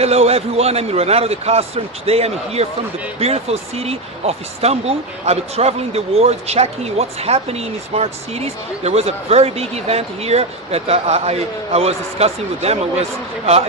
Hello everyone, I'm Renato De Castro and today I'm here from the beautiful city of Istanbul. I've been traveling the world checking what's happening in smart cities. There was a very big event here that I was discussing with them. I was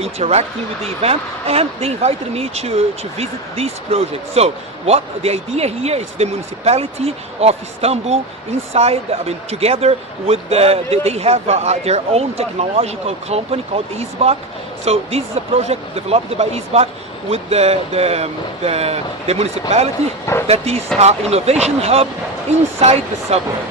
interacting with the event and they invited me to visit this project. So what the idea here is the municipality of Istanbul inside, together with they have their own technological company called ISBAK. So this is a project developed by ISBAK with the municipality that is an innovation hub inside the subway.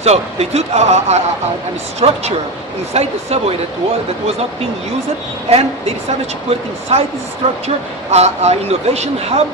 So they took a structure inside the subway that was not being used, and they decided to put inside this structure an innovation hub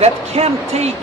that can take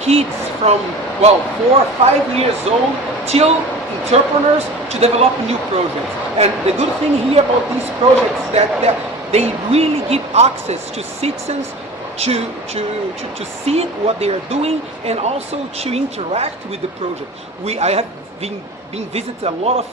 kids from 4 or 5 years old till entrepreneurs to develop new projects. And the good thing here about these projects is that they really give access to citizens to see what they are doing and also to interact with the project. I have been visited a lot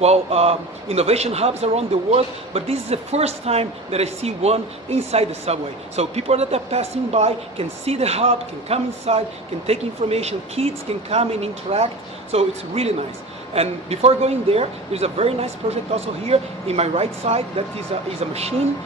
of innovation hubs around the world, but this is the first time that I see one inside the subway. So people that are passing by can see the hub, can come inside, can take information, kids can come and interact, so it's really nice. And before going there, there's a very nice project also here in my right side that is a machine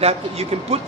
that you can put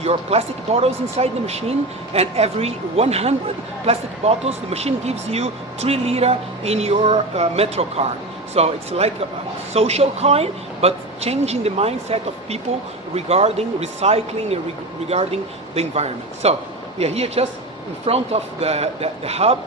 your plastic bottles inside the machine, and every 100 plastic bottles the machine gives you 3 liter in your metro card. So it's like a social coin, but changing the mindset of people regarding recycling and regarding the environment. So we are here just in front of the hub.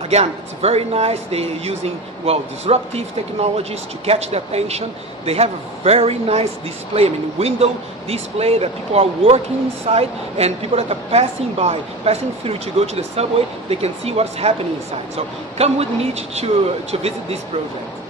Again, it's very nice. They're using, disruptive technologies to catch the attention. They have a very nice display, window display that people are working inside, and people that are passing through to go to the subway, they can see what's happening inside. So come with me to visit this project.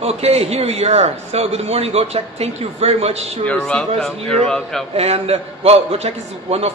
Okay, here we are. So good morning, Gocek. Thank you very much to receive us here. You're welcome. And Gocek is one of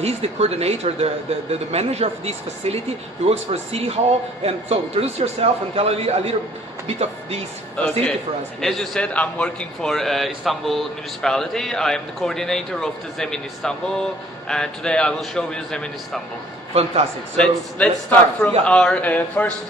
he's the coordinator, the manager of this facility. He works for City Hall. And so introduce yourself and tell a little bit of this facility for us, please. As you said, I'm working for Istanbul municipality. I am the coordinator of the Zemin Istanbul, and today I will show you Zemin Istanbul. Fantastic. So let's start from our first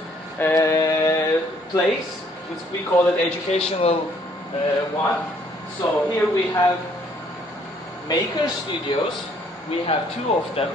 place. We call it educational one. So here we have maker studios. We have 2 of them,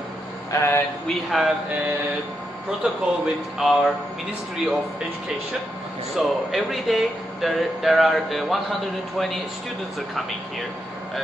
and we have a protocol with our Ministry of Education. Okay. So every day there are 120 students are coming here.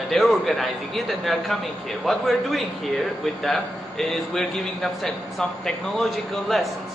They're organizing it and they're coming here. What we're doing here with them is we're giving them some technological lessons,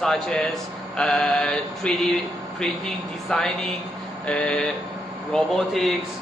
such as 3D printing, designing, robotics,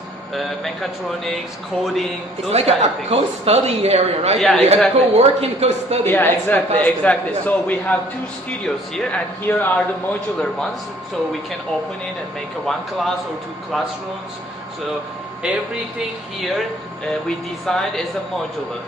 mechatronics, coding. It's like a co-studying area, right? Yeah, you exactly. have co-working, co-studying. Yeah, That's exactly, fantastic. exactly. Yeah. So we have 2 studios here, and here are the modular ones. So we can open it and make 1 class or 2 classrooms. So everything here we designed as a modular.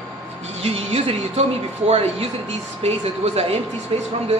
You told me before that usually this space, it was an empty space from the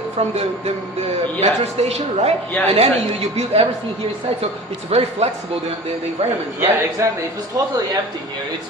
metro station, right? Yeah, and exactly. then you build everything here inside, so it's very flexible, the environment, right? Yeah, exactly. It was totally empty here. It's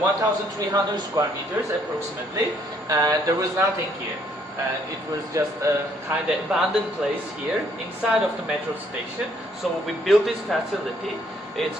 1,300 square meters approximately, and there was nothing here. And it was just a kind of abandoned place here inside of the metro station. So we built this facility. It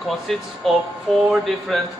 consists of 4 different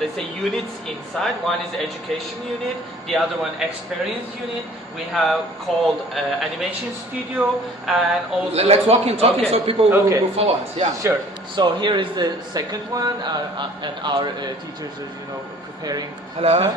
let's say units inside. One is education unit, the other one experience unit. We have called animation studio, and also let's walk in talking so people will follow us. Yeah, sure. So here is the second one, and our teachers are preparing. Hello.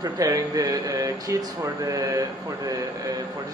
Preparing the kids for the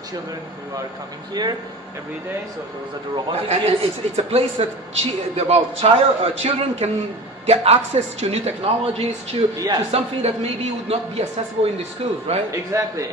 children who are coming here every day. So those are the robotic kids. And it's a place that children can get access to new technologies, to something that maybe would not be accessible in the schools, right? Exactly.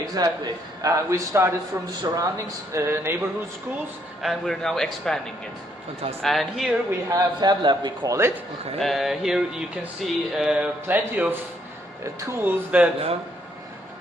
We started from the surroundings, neighborhood schools, and we're now expanding it. Fantastic. And here we have Fab Lab, we call it. Okay. Here you can see plenty of tools that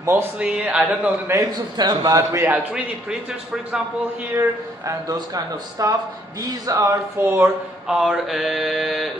Mostly, I don't know the names of them, but we have 3D printers, for example, here, and those kind of stuff. These are for our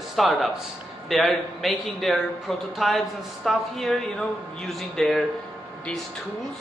startups. They are making their prototypes and stuff here, you know, using these tools.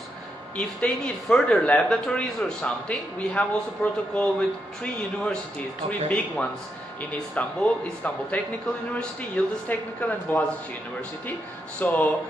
If they need further laboratories or something, we have also protocol with 3 universities, 3 big ones in Istanbul: Istanbul Technical University, Yıldız Technical, and Boğaziçi University. So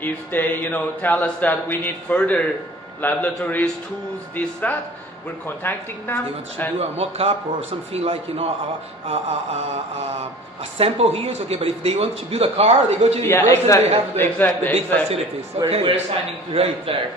if they, you know, tell us that we need further laboratories, tools, this, that, we're contacting them. They want to do a mock-up or something like, you know, a sample here is okay, but if they want to build a car, they go to the university, they have the big facilities. Okay. We're signing to them there.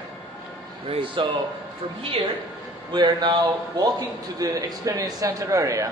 Great. So from here, we're now walking to the experience center area.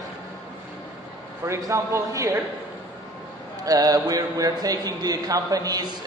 For example, here, we're taking the company's,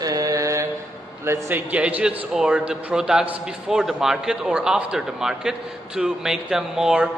let's say, gadgets or the products before the market or after the market to make them more,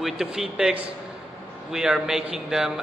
with the feedbacks, we are making them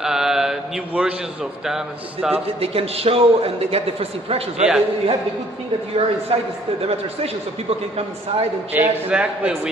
new versions of them and stuff. They can show and they get the first impressions, right? Yeah. You have the good thing that you are inside the metro station, so people can come inside and check. Exactly. And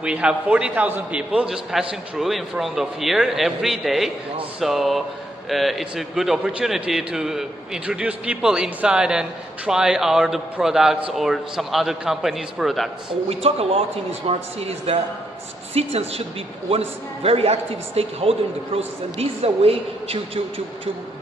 we have 40,000 people just passing through in front of here every day. Wow. So it's a good opportunity to introduce people inside and try the products or some other companies' products. We talk a lot in smart cities that citizens should be one very active stakeholder in the process, and this is a way to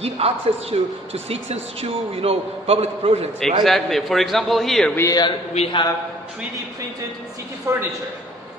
give access to citizens to, you know, public projects. Exactly. Right? For example, here we have 3D printed city furniture.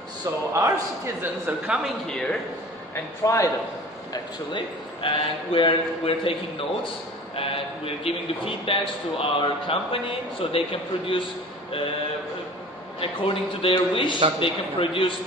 So our citizens are coming here and try them actually, and we're taking notes and we're giving the feedbacks to our company so they can produce according to their wish. Exactly. They can produce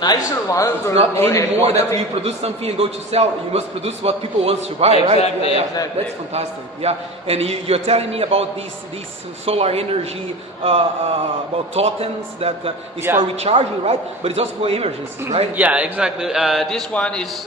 nicer ones. It's not anymore that you produce something and go to sell. You must produce what people want to buy, Exactly, right? exactly. That's fantastic. Yeah, and you're telling me about these solar energy, about totems that is for recharging, right? But it's also for emergencies, right? Yeah, exactly. This one is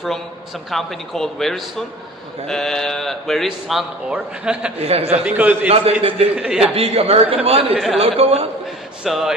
from some company called Veriston. Where is sun or? Because it's not the big American one, it's a local one. So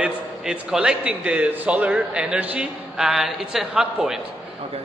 it's collecting the solar energy and it's a hot point. Okay.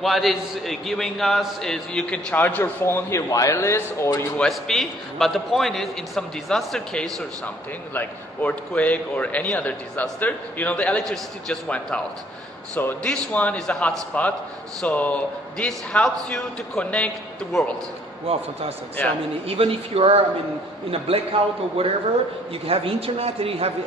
What is giving us is you can charge your phone here wireless or USB, but the point is in some disaster case or something like earthquake or any other disaster, you know, the electricity just went out. So this one is a hotspot, so this helps you to connect the world. Wow, fantastic. Yeah. So, I mean, even if you are, in a blackout or whatever, you can have internet and you have the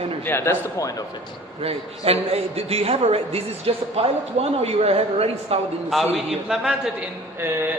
energy. Yeah, that's the point of it. Great. So, and do you have this is just a pilot one, or you have already installed in the city? We implemented in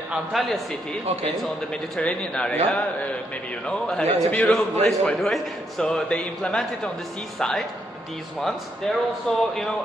Antalya City. Okay. It's on the Mediterranean area. Yeah. Maybe you know. Yeah, it's a beautiful place, by yeah. the way. So they implemented on the seaside. These ones. They're also, you know,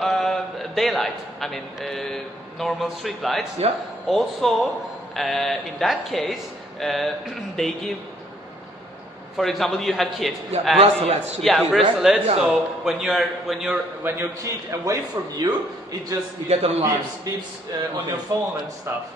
daylight. I mean, normal street lights. Yeah. Also, in that case, they give. For example, you have kids. Yeah, bracelets. To the kid, bracelets. Right? Yeah. So when your kid away from you, it just get an alarm. beeps on your phone and stuff.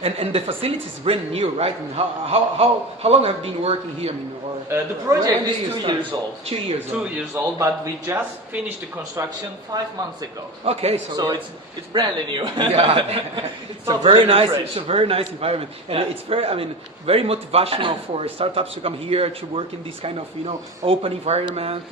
And the facility is brand new, right? I mean, how long have you been working here? I mean, or the project is 2 years old. 2 years old. 2 years old, but we just finished the construction 5 months ago. Okay, so it's brand new. Yeah, it's a very nice. It's a very nice environment, and it's very motivational for startups to come here to work in this kind of, you know, open environment,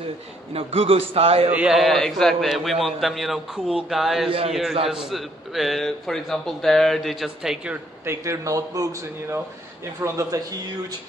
you know, Google style. Yeah, exactly. We want them, you know, cool guys here. Exactly. Just for example, there they just take their notebooks and, you know, in front of the huge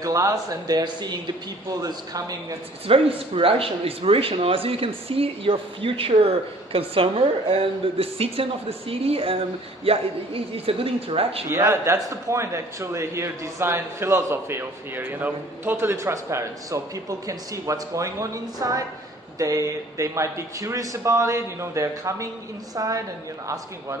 glass, and they're seeing the people that's coming. And it's very inspirational. As you can see, your future consumer and the citizen of the city, and it's a good interaction. Yeah, right? That's the point actually here. Design philosophy of here, you know, totally transparent, so people can see what's going on inside. They might be curious about it, you know, they're coming inside and, you know, asking what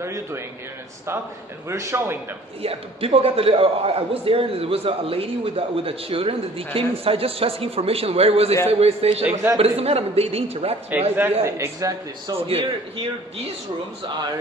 are you doing here and stuff, and we're showing them. Yeah, people got I was there, and there was a lady with the children that they came inside just to ask information where was the station. Exactly. But it doesn't matter, they interact, right? Exactly, exactly. So here these rooms are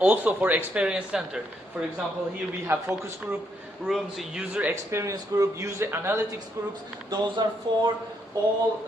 also for experience center. For example, here we have focus group rooms, user experience group, user analytics groups. Those are for all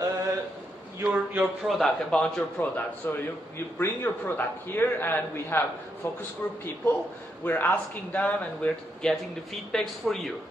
your product, about your product. So you bring your product here, and we have focus group people. We're asking them, and we're getting the feedbacks for you.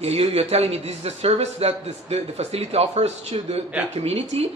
Yeah, you're telling me this is a service that the facility offers to the community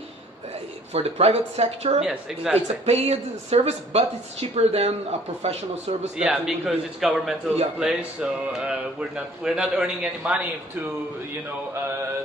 for the private sector. Yes, exactly. It's a paid service, but it's cheaper than a professional service. Yeah, because it's governmental place, so we're not earning any money to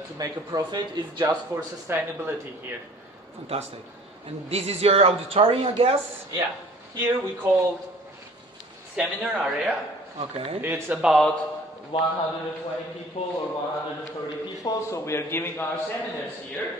to make a profit. It's just for sustainability here. Fantastic. And this is your auditorium, I guess? Yeah. Here we call seminar area. Okay. It's about 120 people or 130 people, so we are giving our seminars here.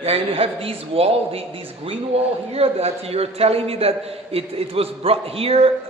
Yeah, and you have this wall, this green wall here that you're telling me that it was brought here.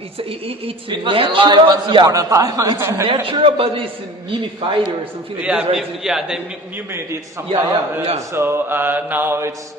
It's it natural. Was alive once upon a time. It's natural, but it's mimified or something like this, right? They mimicked it somehow. So now it's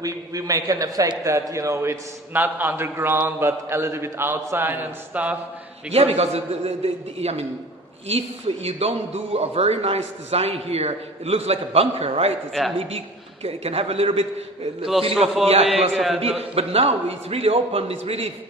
we make an effect that it's not underground but a little bit outside and stuff. Because I mean, if you don't do a very nice design here, it looks like a bunker, right? It's maybe can have a little bit claustrophobic. But now it's really open. It's really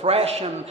fresh and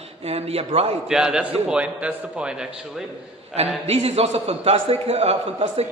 bright. Yeah, that's the point. That's the point, actually. And this is also fantastic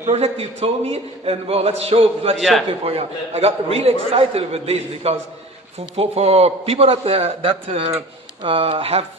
project you told me. And well, let's show people. Yeah, I got really excited with this because for people that have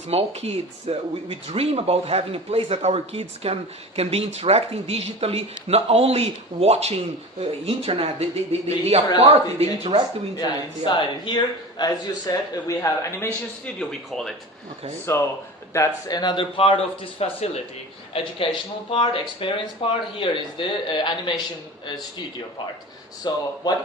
small kids, we dream about having a place that our kids can be interacting digitally, not only watching internet. They are part. They interact with internet. Yeah, inside here, as you said, we have animation studio. We call it. Okay. So that's another part of this facility. Educational part, experience part. Here is the animation studio part. So what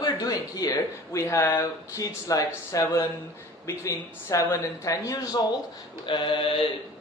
we're doing here, we have kids like between 7 and 10 years old.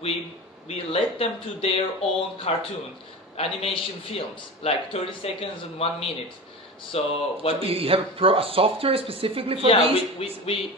We let them to their own cartoon animation films, like 30 seconds and 1 minute. So you have a software specifically for these? Yeah,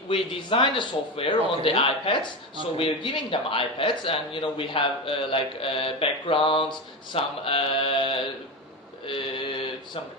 we designed the software on the iPads. So we're giving them iPads, and we have backgrounds, some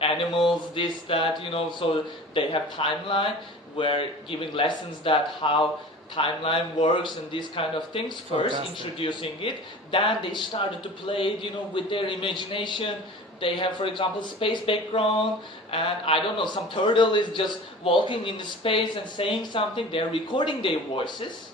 animals, this, that, so they have timeline. We're giving lessons that how timeline works and these kind of things first, introducing it. Then they started to play it, with their imagination. They have, for example, space background, and I don't know, some turtle is just walking in the space and saying something. They're recording their voices.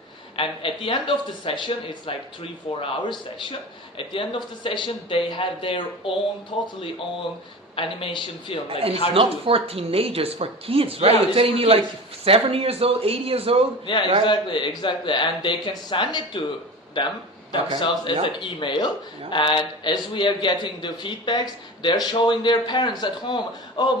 And at the end of the session, it's like 3-4 hour session. At the end of the session, they have their own, totally own animation film. Like and it's not for teenagers, for kids, right? Yeah, you're telling me like 7 years old, 8 years old? Yeah, right? exactly. And they can send it to themselves as an email. And as we are getting the feedbacks, they're showing their parents at home. Oh,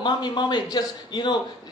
mommy, just,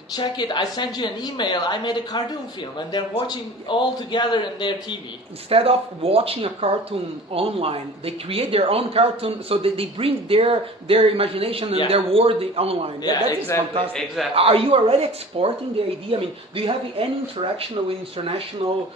check it. I sent you an email. I made a cartoon film. And they're watching all together in their TV. Instead of watching a cartoon online, they create their own cartoon, so they bring their imagination and their world online. Yeah, that is fantastic. Exactly. Are you already exporting the idea? I mean, do you have any interaction with international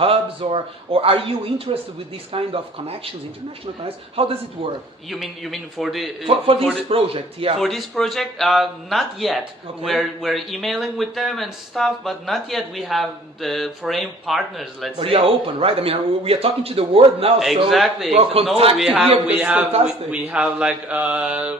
hubs, or are you interested with this kind of connections, international connections? How does it work? You mean for the for this project? Yeah. For this project, not yet. Okay. We're emailing with them and stuff, but not yet. We have the foreign partners. Let's say. But we are open, right? I mean, we are talking to the world now. Exactly. So, no, we have like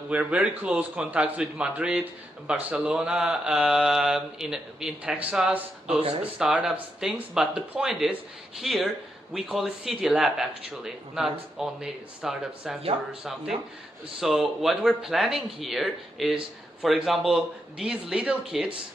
we're very close contacts with Madrid, Barcelona, in Texas. Those startups things. But the point is here. We call it City Lab actually, not only startup center or something. Yeah. So what we're planning here is, for example, these little kids,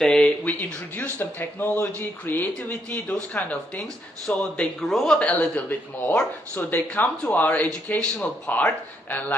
we introduce them technology, creativity, those kind of things. So they grow up a little bit more. So they come to our educational part, and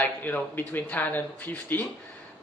between 10 and 15.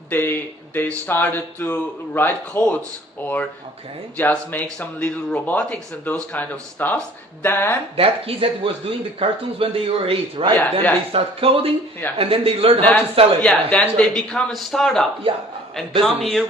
they started to write codes or Okay. just make some little robotics and those kind of stuffs. Then That kids that was doing the cartoons when they were 8, right? Yeah, then yeah. they start coding, Yeah. and then they learn how to sell it. Yeah, right? then So- they become a startup. Yeah, And business. come here,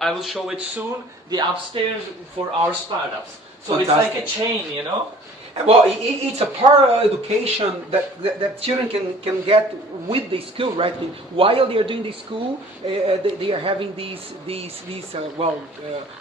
I will show it soon, the upstairs for our startups. So it's Fantastic. like a chain, you know? Well, it's a part of education that children can get with the school, right? I mean, while they are doing the school, they are having these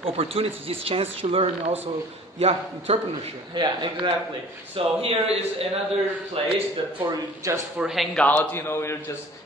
opportunities, this chance to learn also, entrepreneurship. Yeah, exactly. So here is another place that just for hangout, you know,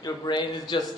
your brain is just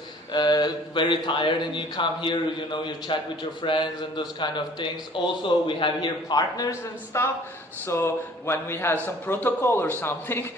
very tired and you come here, you know, you chat with your friends and those kind of things. Also, we have here partners and stuff. So when we have some protocol or something,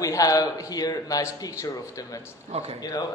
we have here nice picture of them. And, Okay. you know,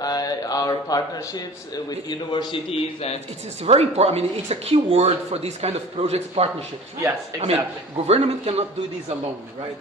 our partnerships with universities and It's very important. I mean, it's a key word for this kind of projects, partnerships. Right? Yes, I mean, exactly. government cannot do this alone, right?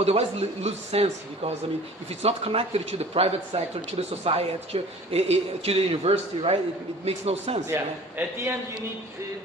Otherwise, lose sense because I mean, if it's not connected to the private sector, to the society, to the university, right? It makes no sense. yeah. At the end, you need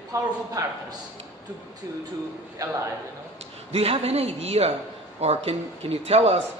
powerful partners to ally, you know. Do you have any idea, or can you tell us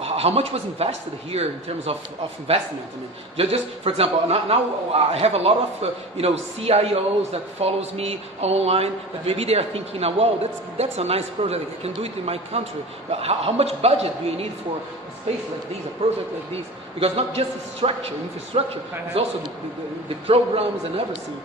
how much was invested here in terms of investment? I mean, just for example, now I have a lot of CIOs that follows me online, but maybe they are thinking, wow, that's a nice project. I can do it in my country. But how much budget do you need for a space like this, a project like this? Because not just the structure, infrastructure, it's also the programs and everything.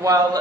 Well,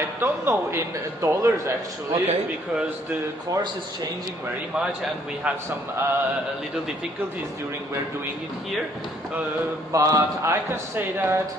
I don't know in dollars actually, Okay. because the course is changing very much and we have some little difficulties during we're doing it here. But I can say that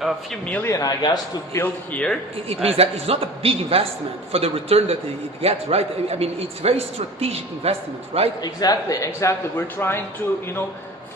a few million, I guess, to build here. It means that it's not a big investment for the return that it gets, right? I mean, it's very strategic investment, right? Exactly. We're trying to,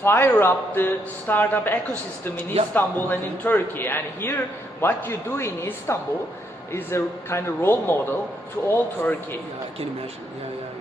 fire up the startup ecosystem in Istanbul and in Turkey. And here, what you do in Istanbul is a kind of role model to all Turkey. Yeah, I can imagine.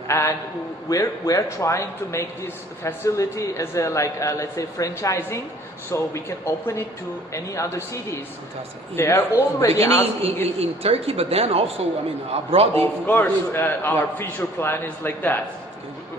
Yeah. And we're trying to make this facility as a let's say franchising, so we can open it to any other cities. Fantastic. They are already beginning in Turkey, but then also, I mean, abroad. Of course, our future plan is like that.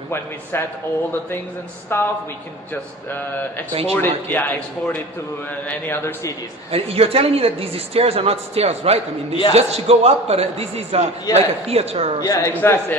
When we set all the things and stuff, we can just export it. Benchmark it, Yeah, export it to any other cities. And you're telling me that these stairs are not stairs, right? I mean, it's just to go up, but this is like a theater. Or something. Exactly.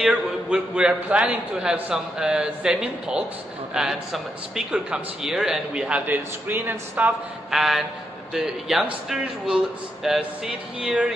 Here we are planning to have some Zemin talks, and some speaker comes here, and we have the screen and stuff, and the youngsters will sit here,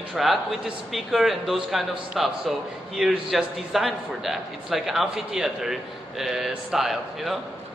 interact with the speaker and those kind of stuff. So here's just designed for that. It's like an amphitheater style,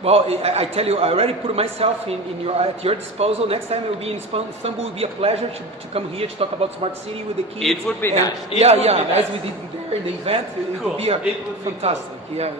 Well, I tell you, I already put myself at your disposal. Next time I will be in Istanbul, it will be a pleasure to come here to talk about smart city with the kids. It would be and, nice. As we did there in the event, it Cool. would be Fantastic. Yeah.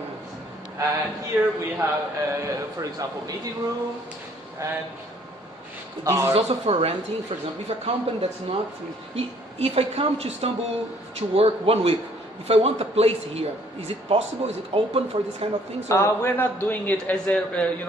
And here we have, for example, meeting room, and this is also for renting. For example, if a company that's not, if I come to Istanbul to work 1 week, if I want a place here, is it possible? Is it open for this kind of things? We're not doing it as a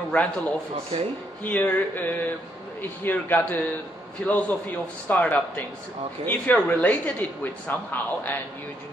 rental office. Okay. Here got a philosophy of startup things. Okay. If you're related it with somehow, and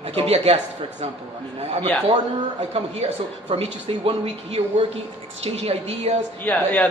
I can be a guest, for example. I mean, I'm a foreigner. I come here, so for me to stay 1 week here working, exchanging ideas.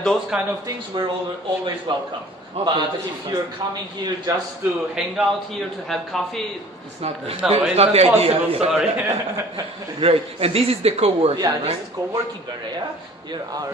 Those kind of things we're always welcome. Okay, but that's if fantastic. you're coming here just to hang out here to have coffee, it's not. No, it's it's not the possible. idea. Sorry. Great. And this is the co-working, Yeah, right? this is co-working area. Here our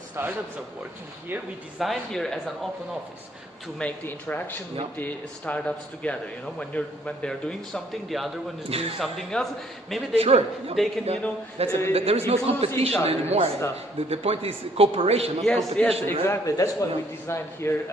startups are working here. We designed here as an open office to make the interaction with the startups together. When they're doing something, the other one is doing something else. Maybe they can there is no influence each competition other and anymore. stuff. The point is cooperation, not competition. Yes, right? exactly. That's why we designed here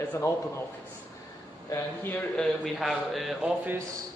as an open office. And here we have office.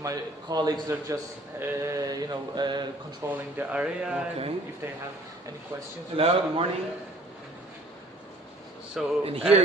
My colleagues are just controlling the area. Okay. And if they have any questions. Hello. Good morning. So And here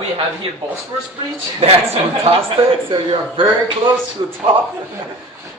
we have here Bosphorus Bridge. That's fantastic. So you are very close to the top.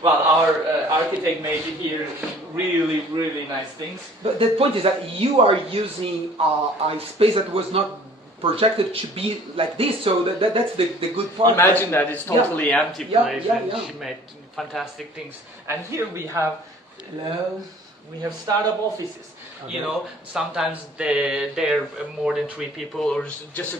Well, our architect made here really nice things. But the point is that you are using a space that was not projected to be like this, so that's the good part. Imagine that it's totally empty place, and yeah. she made fantastic things. And here we have Hello. we have startup offices. You know, sometimes they're more than 3 people or just a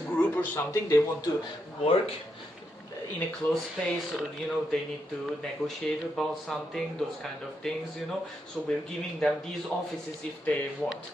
group or something. They want to work in a closed space, or you know, they need to negotiate about something, those kind of things. You know, so we're giving them these offices if they want.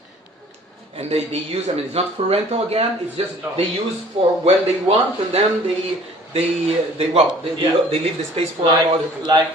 And they use, I mean, it's not for rental again, it's just No. they use for when they want, and then they leave the space for other people. Like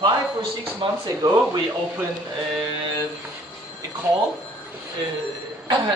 5 or 6 months ago, we opened a call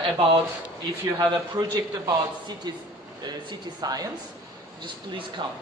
about if you have a project about city science, just please come.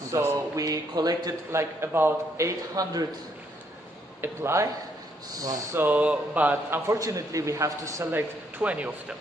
So we collected like about 800 apply. Wow. So, but unfortunately, we have to select 20 of them.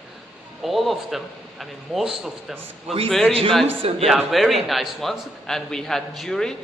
All of them, I mean, most of them were Squeeze very the nice. juice and Yeah, then- very nice ones. And we had jury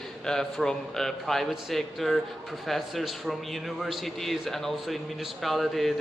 from private sector, professors from universities, and also in municipality,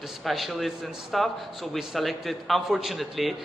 the specialists and stuff. So we selected, unfortunately,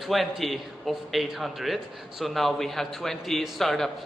20 of 800. So now we have 20 startup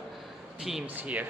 teams here.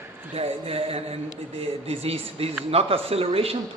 This is not acceleration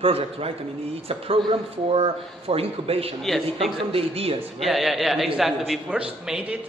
project, right? I mean, it's a program for incubation. Yes, It comes from the ideas, right? Yeah, From the exactly. ideas. We first made it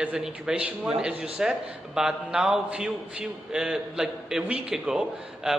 as an incubation one, Yeah. as you said, but now like a week ago,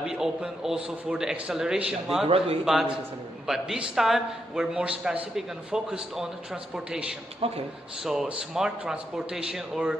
we opened also for the acceleration Yeah, they one, graduate but and accelerate. this time we're more specific and focused on transportation. Okay. So smart transportation, or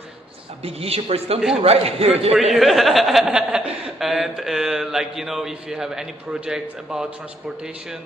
A big issue for Istanbul, right? good for you. And like, you know, if you have any project about transportation,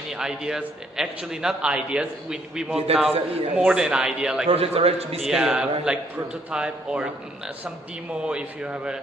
any ideas, actually not ideas, we want Yeah, now that's a- yeah, more it's- than idea, like projects are ready to be scaled, right? like prototype or some demo if you have a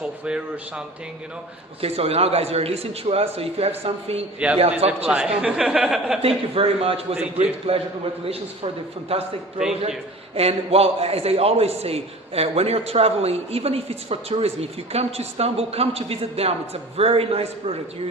software or something, you know. Okay, so now guys, you're listening to us, so if you have something, Please talk apply. to Istanbul. Thank you very much. It was Thank a great you. pleasure. Congratulations for the fantastic Thank project. you. And well, as I always say, when you're traveling, even if it's for tourism, if you come to Istanbul, come to visit them. It's a very nice project. You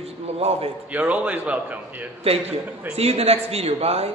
love it. You're always welcome here. Thank you. See you in the next video. Bye.